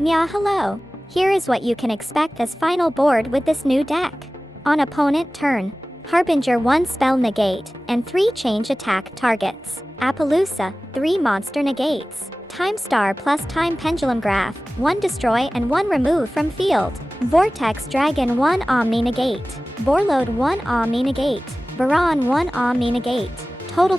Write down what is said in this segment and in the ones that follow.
Nya hello. Here is what you can expect as final board with this new deck. On opponent turn, Harbinger 1 spell negate, and 3 change attack targets. Appaloosa, 3 monster negates. Time Star plus Time Pendulum Graph, 1 destroy and 1 remove from field. Vortex Dragon 1 Omni negate. Borload 1 Omni negate. Baron 1 Omni negate. Total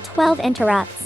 12 interrupts.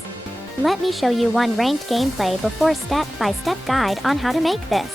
Let me show you one ranked gameplay before step-by-step guide on how to make this.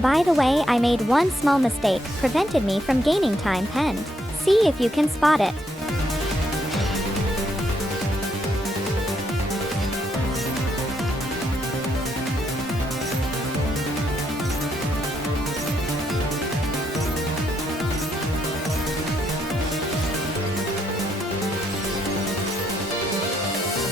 By the way, I made one small mistake prevented me from gaining time penned. See if you can spot it.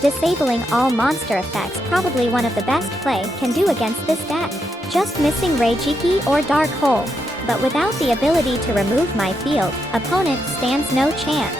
Disabling all monster effects probably one of the best play can do against this deck. Just missing Reijiki or Dark Hole. But without the ability to remove my field, opponent stands no chance.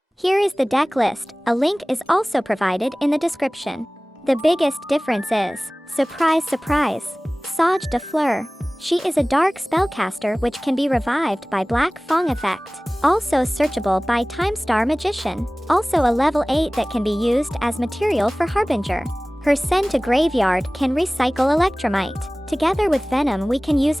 Here is the deck list, a link is also provided in the description. The biggest difference is, surprise surprise, Sage de Fleur. She is a dark spellcaster which can be revived by Black Fong effect. Also searchable by Time Star Magician. Also a level 8 that can be used as material for Harbinger. Her Send to Graveyard can recycle Electromite. Together with Venom we can use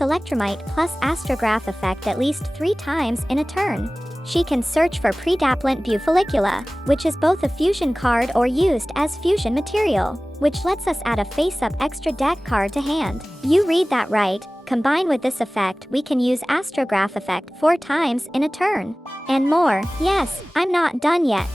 Electromite plus Astrograph effect at least 3 times in a turn. She can search for Predaplant Bufollicula, which is both a fusion card or used as fusion material, which lets us add a face-up extra deck card to hand. You read that right. Combined with this effect, we can use Astrograph effect 4 times in a turn. And more. Yes, I'm not done yet.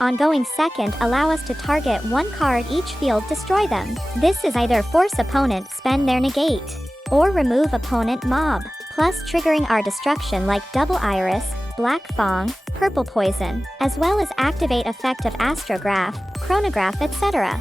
Ongoing second allow us to target 1 card each field, destroy them. This is either force opponent spend their negate, or remove opponent mob, plus triggering our destruction like Double Iris, Black Fong, Purple Poison, as well as activate effect of Astrograph, Chronograph, etc.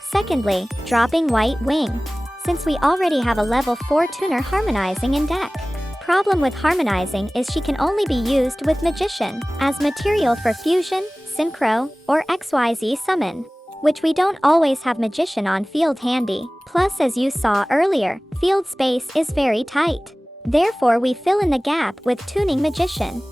Secondly, dropping White Wing. Since we already have a level 4 tuner harmonizing in deck. Problem with harmonizing is she can only be used with Magician, as material for fusion, synchro, or XYZ summon, which we don't always have Magician on field handy. Plus, as you saw earlier, field space is very tight. Therefore we fill in the gap with tuning Magician.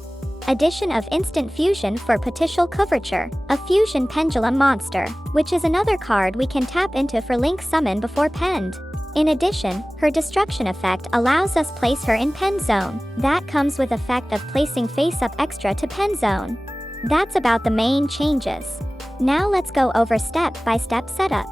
Addition of instant fusion for potential coverture, a fusion pendulum monster, which is another card we can tap into for link summon before penned. In addition, her destruction effect allows us place her in pen zone. That comes with effect of placing face up extra to pen zone. That's about the main changes. Now let's go over step-by-step setup.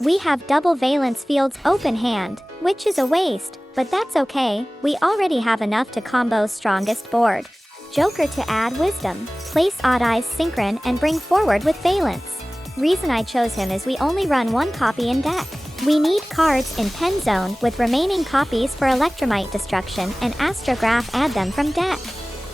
We have double valence fields open hand, which is a waste, but that's okay, we already have enough to combo strongest board. Joker to add wisdom, place odd eyes synchron and bring forward with valence. Reason I chose him is we only run one copy in deck. We need cards in pen zone with remaining copies for Electromite destruction and Astrograph add them from deck.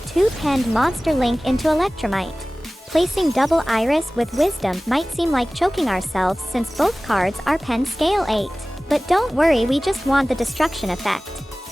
2 penned monster link into Electromite. Placing double iris with wisdom might seem like choking ourselves since both cards are pen scale 8. But don't worry, we just want the destruction effect.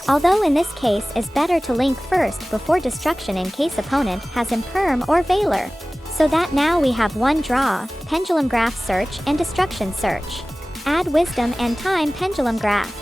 Although in this case it's better to link first before destruction in case opponent has Imperm or Valor. So that now we have one draw, Pendulum Graph Search and Destruction Search. Add Wisdom and Time Pendulum Graph.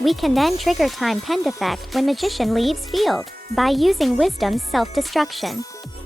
We can then trigger Time Pend effect when Magician leaves field, by using Wisdom's self-destruction.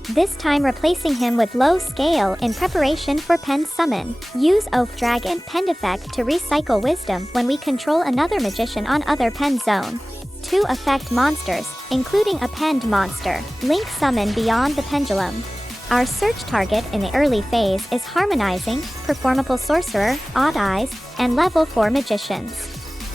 This time replacing him with low scale in preparation for Pen Summon. Use Oath Dragon Pend effect to recycle Wisdom when we control another Magician on other pen zone. 2 affect monsters, including a penned monster. Link Summon beyond the Pendulum. Our search target in the early phase is Harmonizing, Performable Sorcerer, Odd Eyes, and Level 4 Magicians.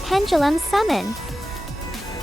Pendulum Summon.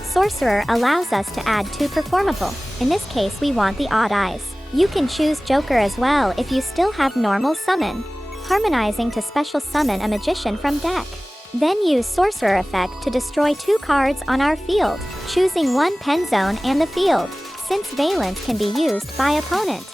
Sorcerer allows us to add 2 performable. In this case we want the Odd Eyes. You can choose Joker as well if you still have normal summon. Harmonizing to special summon a magician from deck. Then use Sorcerer effect to destroy 2 cards on our field, choosing one pen zone and the field, since Valence can be used by opponent.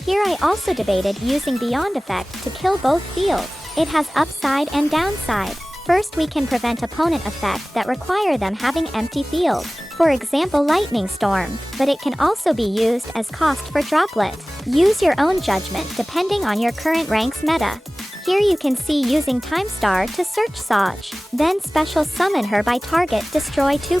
Here I also debated using Beyond effect to kill both field. It has upside and downside. First we can prevent opponent effect that require them having empty field. For example Lightning Storm, but it can also be used as cost for Droplet. Use your own judgment depending on your current rank's meta. Here you can see using Time Star to search Saj. Then special summon her by target destroy 2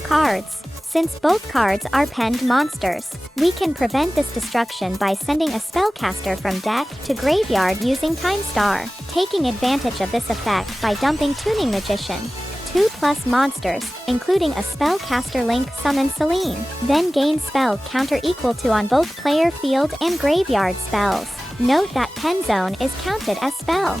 cards. Since both cards are penned monsters, we can prevent this destruction by sending a spellcaster from deck to graveyard using Time Star, taking advantage of this effect by dumping Tuning Magician. 2+ monsters, including a spellcaster link summon Celine, then gain spell counter equal to on both player field and graveyard spells. Note that pen zone is counted as spell.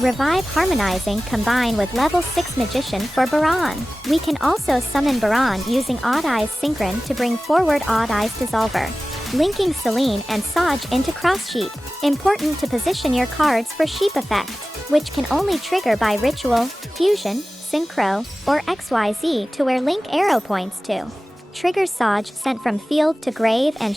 Revive Harmonizing combine with level 6 Magician for Baron. We can also summon Baron using Odd Eyes Synchron to bring forward Odd Eyes Dissolver. Linking Celine and Saj into Cross Sheep. Important to position your cards for Sheep effect, which can only trigger by Ritual, Fusion, Synchro, or XYZ to where link arrow points to. Trigger Saj sent from field to grave and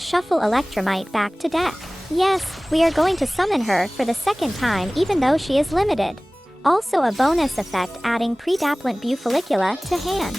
shuffle Electromite back to deck. Yes, we are going to summon her for the second time even though she is limited. Also a bonus effect adding Predaplant Bufollicula to hand.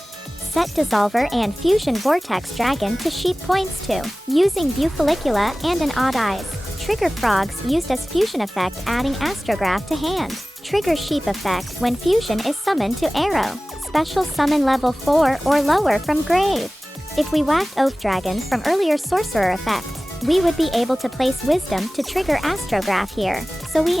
Set Dissolver and Fusion Vortex Dragon to Sheep points to, using Bufollicula and an Odd Eyes. Trigger Frogs used as Fusion effect adding Astrograph to hand. Trigger Sheep effect when Fusion is summoned to Arrow. Special summon level 4 or lower from grave. If we whacked Oath Dragon from earlier Sorcerer effect, we would be able to place Wisdom to trigger Astrograph here, so we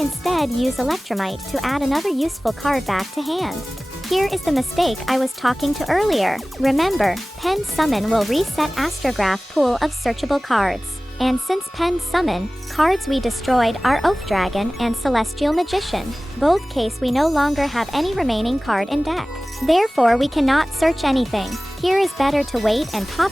instead use Electromite to add another useful card back to hand. Here is the mistake I was talking to earlier. Remember, Pen Summon will reset Astrograph pool of searchable cards. And since Pen Summon, cards we destroyed are Oath Dragon and Celestial Magician, both case we no longer have any remaining card in deck. Therefore we cannot search anything. Here is better to wait and pop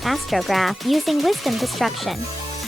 Astrograph using Wisdom Destruction.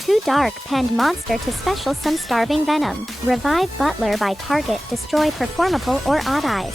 2 dark penned monster to special some Starving Venom. Revive Butler by target destroy performable or Odd Eyes.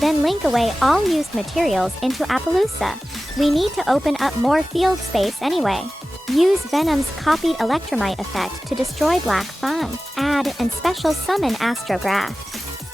Then link away all used materials into Appaloosa. We need to open up more field space anyway. Use Venom's copied Electromite effect to destroy Black Fang. Add and special summon Astrograph.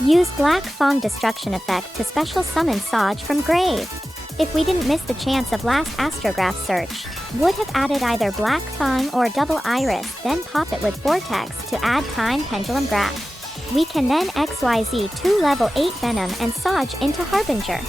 Use Black Fang destruction effect to special summon Saj from grave. If we didn't miss the chance of last Astrograph search, would have added either Black Fang or Double Iris, then pop it with Vortex to add Time Pendulum Graph. We can then XYZ 2 level 8 Venom and Saj into Harbinger.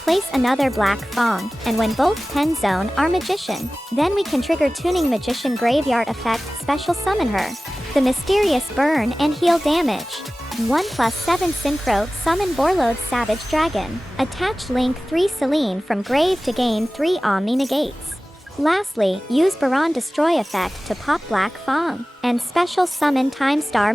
Place another Black Fang, and when both pen zone are Magician, then we can trigger Tuning Magician Graveyard effect special summon her. The Mysterious Burn and heal damage. 1+7 Synchro summon Borlode Savage Dragon. Attach link 3 Celine from grave to gain 3 Omni Negates. Lastly, use Baron Destroy effect to pop Black Fang, and special summon Time Star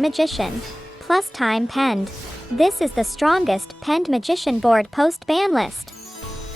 Magician, plus Time Pend. This is the strongest penned magician board post-ban list.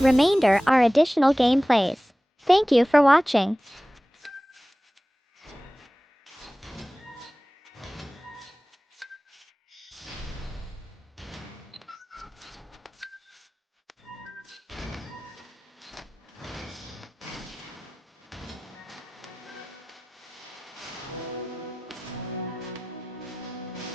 Remainder are additional gameplays. Thank you for watching.